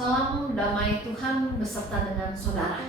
Salam damai Tuhan beserta dengan saudara.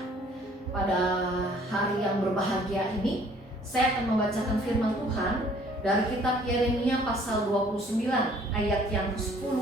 Pada hari yang berbahagia ini, saya akan membacakan firman Tuhan dari kitab Yeremia pasal 29 ayat yang ke-10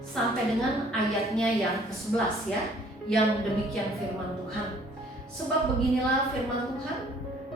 sampai dengan ayatnya yang ke-11 ya, yang demikian firman Tuhan. Sebab beginilah firman Tuhan,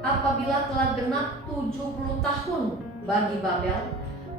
apabila telah genap 70 tahun bagi Babel,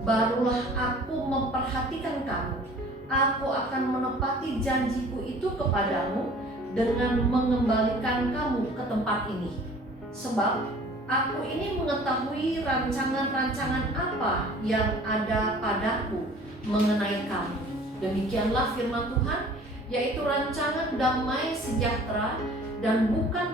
barulah aku memperhatikan kamu. Aku akan menepati janjiku itu kepadamu dengan mengembalikan kamu ke tempat ini. Sebab aku ini mengetahui rancangan-rancangan apa yang ada padaku mengenai kamu. Demikianlah firman Tuhan, yaitu rancangan damai sejahtera dan bukan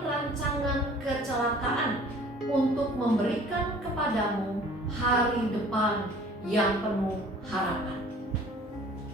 rancangan kecelakaan, untuk memberikan kepadamu hari depan yang penuh harapan.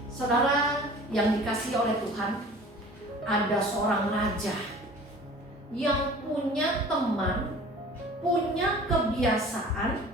Saudara yang dikasihi oleh Tuhan, ada seorang raja yang punya teman, punya kebiasaan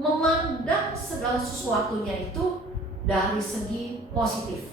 memandang segala sesuatunya itu dari segi positif.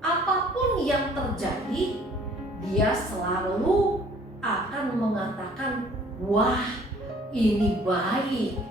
Apapun yang terjadi, dia selalu akan mengatakan, wah, ini baik.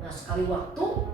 Nah, sekali waktu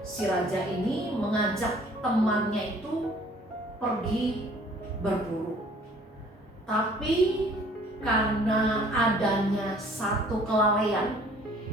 si raja ini mengajak temannya itu pergi berburu. Tapi karena adanya satu kelalaian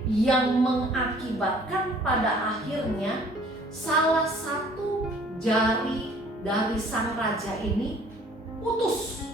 yang mengakibatkan pada akhirnya salah satu jari dari sang raja ini putus.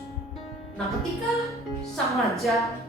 Nah, ketika sang raja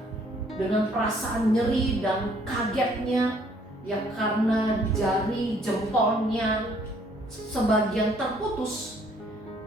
dengan perasaan nyeri dan kagetnya ya karena jari jempolnya sebagian terputus,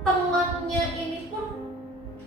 temannya ini pun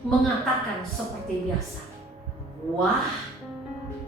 mengatakan seperti biasa, wah,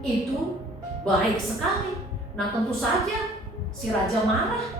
itu baik sekali. Nah, tentu saja si raja marah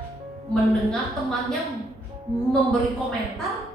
mendengar temannya memberi komentar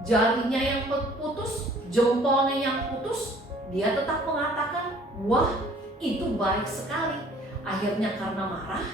jarinya yang putus, jempolnya yang putus. Dia tetap mengatakan, wah, itu baik sekali. Akhirnya karena marah,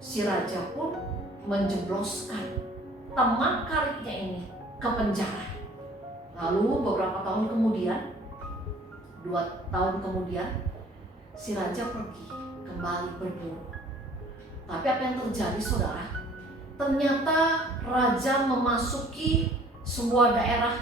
si raja pun menjebloskan teman karibnya ini ke penjara. Lalu beberapa tahun kemudian, 2 tahun kemudian, si raja pergi kembali berburu. Tapi apa yang terjadi, saudara? Ternyata raja memasuki sebuah daerah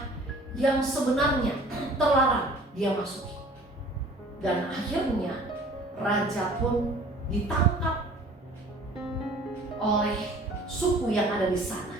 yang sebenarnya terlarang dia masuki. Dan akhirnya raja pun ditangkap oleh suku yang ada di sana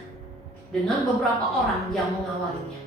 dengan beberapa orang yang mengawalinya.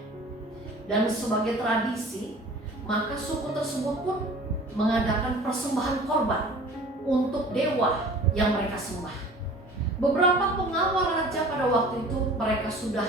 Dan sebagai tradisi, maka suku tersebut pun mengadakan persembahan korban untuk dewa yang mereka sembah. Beberapa pengawal raja pada waktu itu mereka sudah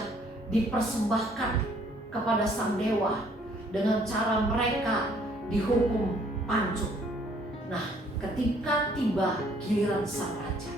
dipersembahkan kepada sang dewa dengan cara mereka dihukum pancung. Nah, ketika tiba giliran sang raja,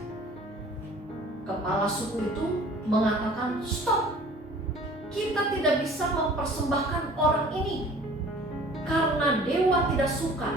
kepala suku itu mengatakan, stop, kita tidak bisa mempersembahkan orang ini karena dewa tidak suka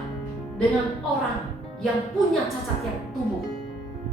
dengan orang yang punya cacat yang tubuh.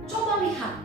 Coba lihat,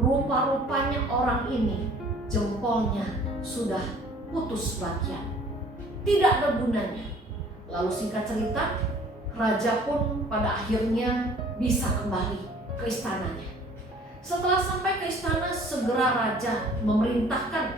rupa-rupanya orang ini jempolnya sudah putus bagian, tidak ada gunanya. Lalu singkat cerita, raja pun pada akhirnya bisa kembali ke istananya. Setelah sampai ke istana, segera raja memerintahkan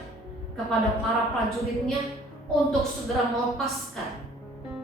kepada para prajuritnya untuk segera melepaskan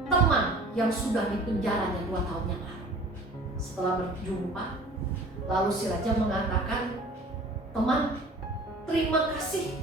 teman yang sudah dipenjaranya 2 tahun yang lalu. Setelah berjumpa, lalu si raja mengatakan, teman, terima kasih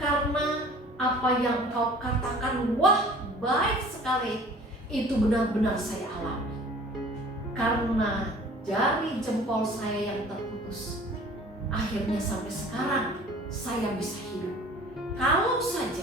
karena apa yang kau katakan, wah, baik sekali, itu benar-benar saya alami. Karena jari jempol saya yang terputus, akhirnya sampai sekarang saya bisa hidup. Kalau saja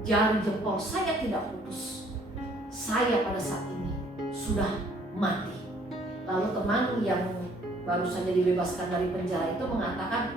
jari jempol saya tidak putus, saya pada saat ini sudah mati. Lalu teman yang baru saja dibebaskan dari penjara itu mengatakan,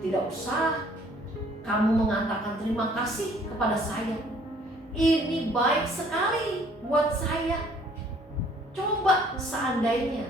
tidak usah kamu mengatakan terima kasih kepada saya. Ini baik sekali buat saya. Coba seandainya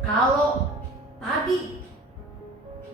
kalau tadi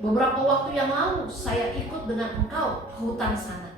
beberapa waktu yang lalu saya ikut dengan engkau ke hutan sana,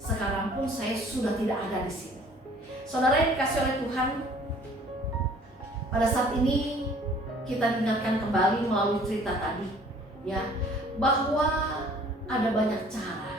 sekarang kapanpun saya sudah tidak ada di sini. Saudara yang dikasih oleh Tuhan, pada saat ini kita diingatkan kembali melalui cerita tadi, ya, bahwa ada banyak cara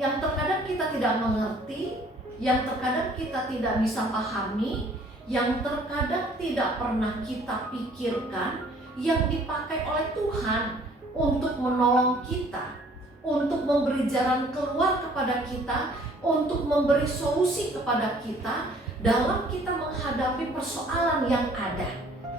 yang terkadang kita tidak mengerti, yang terkadang kita tidak bisa pahami, yang terkadang tidak pernah kita pikirkan, yang dipakai oleh Tuhan untuk menolong kita, untuk memberi jalan keluar kepada kita, untuk memberi solusi kepada kita dalam kita menghadapi persoalan yang ada.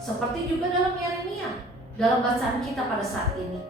Seperti juga dalam Yeremia, dalam bacaan kita pada saat ini.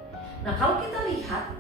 Nah, kalau kita lihat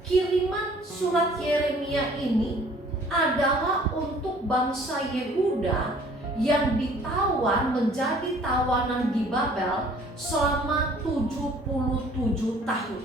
kiriman surat Yeremia ini adalah untuk bangsa Yehuda yang ditawan menjadi tawanan di Babel selama 77 tahun.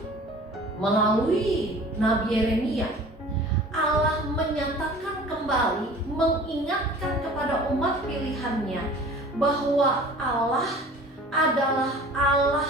Melalui Nabi Yeremia, Allah menyatakan kembali, mengingatkan kepada umat pilihannya bahwa Allah adalah Allah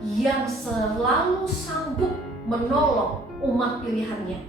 yang selalu sanggup menolong umat pilihannya,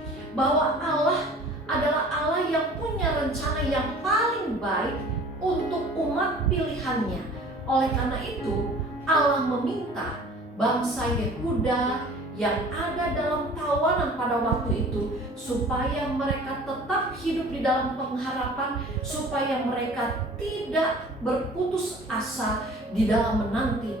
bahwa Allah adalah Allah yang punya rencana yang paling baik untuk umat pilihannya. Oleh karena itu, Allah meminta bangsa Yehuda yang ada dalam tawanan pada waktu itu supaya mereka tetap hidup di dalam pengharapan, supaya mereka tidak berputus asa di dalam menanti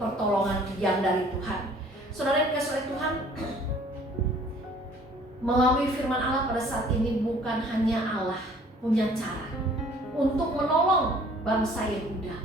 pertolongan yang dari Tuhan. Saudara yang dikasihi oleh Tuhan, melalui firman Allah pada saat ini bukan hanya Allah punya cara untuk menolong bangsa Yehuda,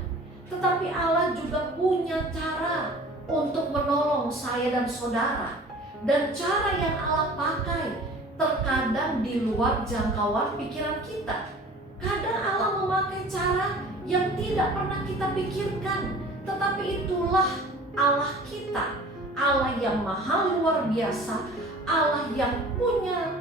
tetapi Allah juga punya cara untuk menolong saya dan saudara. Dan cara yang Allah pakai terkadang di luar jangkauan pikiran kita. Kadang Allah memakai cara yang tidak pernah kita pikirkan, tetapi itulah Allah kita, Allah yang maha luar biasa, Allah yang punya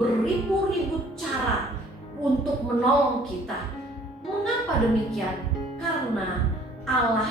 beribu-ribu cara untuk menolong kita. Mengapa demikian? Karena Allah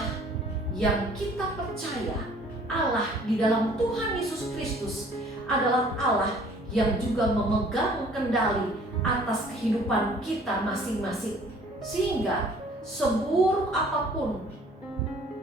yang kita percaya, Allah di dalam Tuhan Yesus Kristus adalah Allah yang juga memegang kendali atas kehidupan kita masing-masing. Sehingga seburuk apapun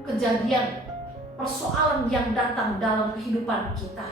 kejadian, persoalan yang datang dalam kehidupan kita,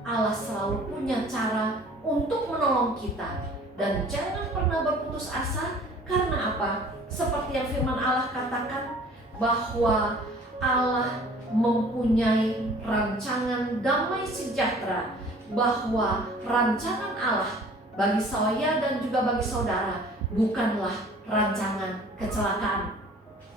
Allah selalu punya cara untuk menolong kita. Dan jangan pernah berputus asa. Karena apa? Seperti yang firman Allah katakan, bahwa Allah mempunyai rancangan damai sejahtera, bahwa rancangan Allah bagi saya dan juga bagi saudara bukanlah rancangan kecelakaan.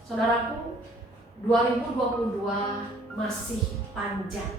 Saudaraku, 2022 masih panjang.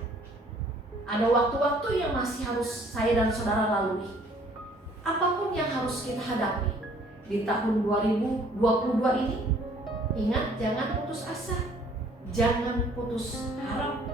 Ada waktu-waktu yang masih harus saya dan saudara lalui. Apapun yang harus kita hadapi di tahun 2022 ini, ingat, jangan putus asa. Jangan putus harap,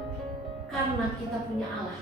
karena kita punya Allah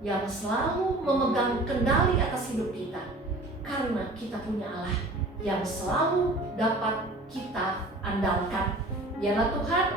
yang selalu memegang kendali atas hidup kita. Karena kita punya Allah yang selalu dapat kita andalkan. Dialah Tuhan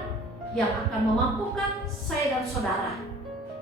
yang akan memampukan saya dan saudara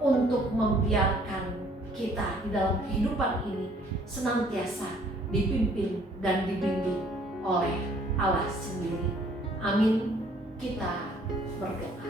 untuk membiarkan kita di dalam kehidupan ini senantiasa dipimpin dan dibimbing oleh Allah sendiri. Amin. Kita berdoa.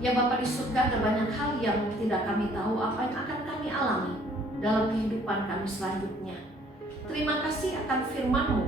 Ya Bapa di surga, ada banyak hal yang tidak kami tahu apa yang akan kami alami dalam kehidupan kami selanjutnya. Terima kasih akan firman-Mu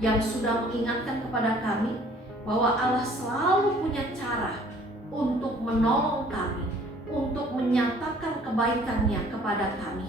yang sudah mengingatkan kepada kami bahwa Allah selalu punya cara untuk menolong kami, untuk menyatakan kebaikan-Nya kepada kami.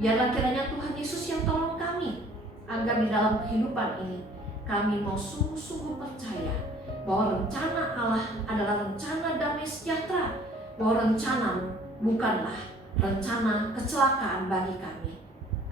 Biarlah kiranya Tuhan Yesus yang tolong kami, agar di dalam kehidupan ini kami mau sungguh-sungguh percaya bahwa rencana Allah adalah rencana damai sejahtera, bahwa rencana bukanlah rencana kecelakaan bagi kami.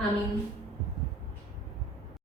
Amin.